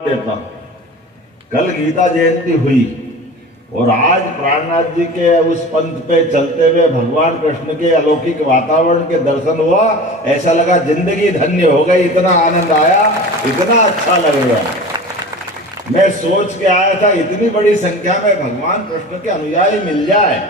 देता हूं। कल गीता जयंती हुई और आज प्राणनाथ जी के उस पंथ पे चलते हुए भगवान कृष्ण के अलौकिक वातावरण के दर्शन हुआ। ऐसा लगा जिंदगी धन्य हो गई, इतना आनंद आया, इतना अच्छा लग रहा। मैं सोच के आया था इतनी बड़ी संख्या में भगवान कृष्ण के अनुयायी मिल जाए,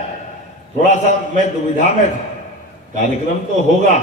थोड़ा सा मैं दुविधा में था। कार्यक्रम तो होगा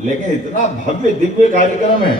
लेकिन इतना भव्य दिव्य कार्यक्रम है,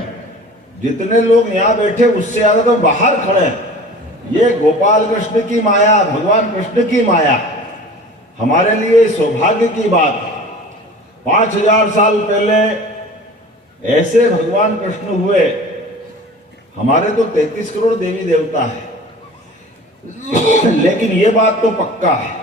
जितने लोग यहाँ बैठे उससे ज्यादा तो बाहर खड़े हैं। ये गोपाल कृष्ण की माया, भगवान कृष्ण की माया हमारे लिए सौभाग्य की बात है। 5000 साल पहले ऐसे भगवान कृष्ण हुए। हमारे तो 33 करोड़ देवी देवता है, लेकिन ये बात तो पक्का है,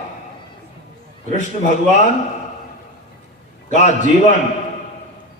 कृष्ण भगवान का जीवन,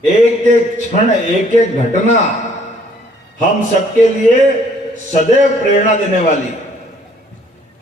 एक एक क्षण, एक एक घटना हम सबके लिए सदैव प्रेरणा देने वाली।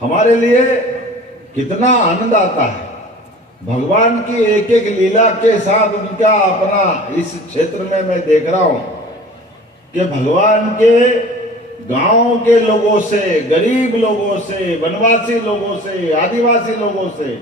हमारे लिए कितना आनंद आता है भगवान की एक एक लीला के साथ उनका अपना। इस क्षेत्र में मैं देख रहा हूं कि भगवान के गांव के लोगों से, गरीब लोगों से, वनवासी लोगों से, आदिवासी लोगों से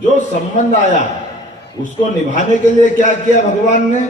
जो संबंध आया, उसको निभाने के लिए क्या किया भगवान ने?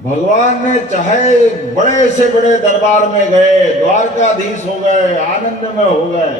भगवान ने चाहे बड़े से बड़े दरबार में गए, द्वारकाधीश हो गए, आनंद में हो गए,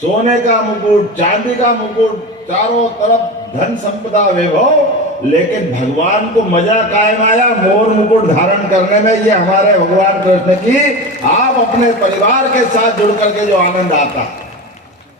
सोने का मुकुट, चांदी का मुकुट, चारों तरफ धन संपदा वैभव, लेकिन भगवान को मजा कायम आया मोर मुकुट धारण करने में। ये हमारे भगवान कृष्ण की, आप अपने परिवार के साथ जुड़ करके जो आनंद आता।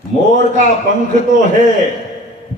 मोर का पंख तो है,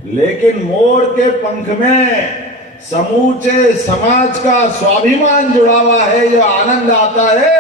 लेकिन मोर के पंख में समूचे समाज का स्वाभिमान जुड़ा हुआ है। जो आनंद आता है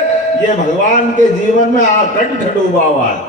ये भगवान के जीवन में आकंठ डूबा हुआ है।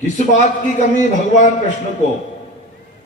किस बात की कमी भगवान कृष्ण को?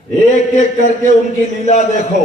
एक एक करके उनकी लीला देखो।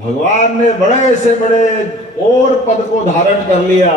भगवान ने बड़े से बड़े और पद को धारण कर लिया,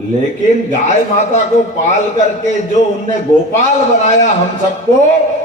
लेकिन गाय माता को पाल करके जो उनने गोपाल बनाया हम सबको,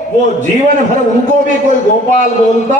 वो जीवन भर उनको भी कोई गोपाल बोलता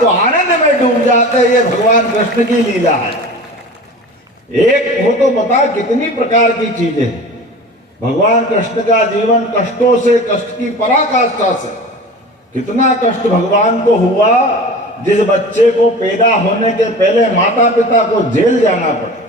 तो आनंद में डूब जाते। ये भगवान कृष्ण की लीला है। एक वो तो बता कितनी प्रकार की चीजें हैं। भगवान कृष्ण का जीवन कष्टों से, कष्ट की पराकाष्ठा से, कितना कष्ट भगवान को हुआ। जिस बच्चे को पैदा होने के पहले माता पिता को जेल जाना पड़ा,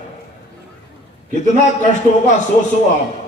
कितना कष्ट होगा, सो आप।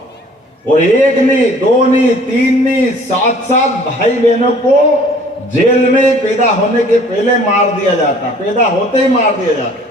और एक नहीं, दो नहीं, तीन नहीं, 7 भाई बहनों को जेल में पैदा होने के पहले मार दिया जाता, पैदा होते ही मार दिया जाता।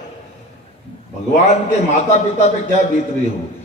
भगवान के माता पिता पे क्या बीत रही होगी।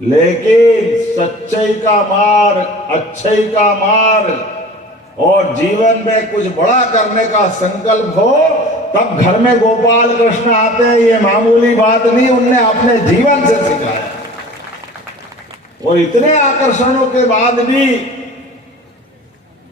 लेकिन सच्चाई का मार, अच्छाई का मार और जीवन में कुछ बड़ा करने का संकल्प हो, तब घर में गोपाल कृष्ण आते हैं। ये मामूली बात नहीं, उनने अपने जीवन से सिखाया। और इतने आकर्षणों के बाद भी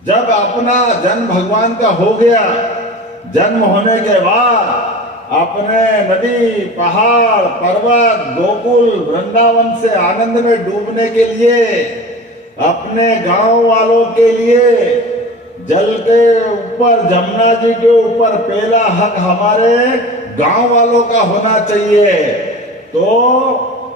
जब अपना जन्म भगवान का हो गया, जन्म होने के बाद अपने नदी, पहाड़, पर्वत, गोकुल, वृंदावन से आनंद में डूबने के लिए, अपने गांव वालों के लिए जल के ऊपर, जमुना जी के ऊपर पहला हक हमारे गांव वालों का होना चाहिए। तो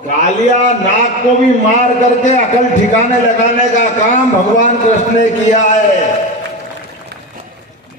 कालिया नाग को भी मार करके अकल ठिकाने लगाने का काम भगवान कृष्ण ने किया है।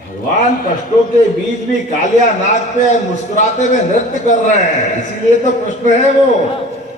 भगवान कष्टों के बीच भी कालिया नाग पे मुस्कुराते हुए नृत्य कर रहे हैं। इसीलिए तो कृष्ण है वो,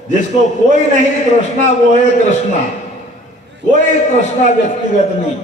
जिसको कोई नहीं तृष्णा वो है कृष्णा। कोई तृष्णा व्यक्तिगत नहीं,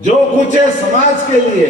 जो कुछ है समाज के लिए।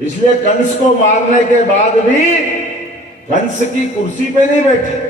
इसलिए कंस को मारने के बाद भी कंस की कुर्सी पे नहीं बैठे।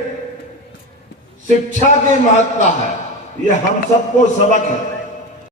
शिक्षा की महत्ता है, ये हम सबको सबक है।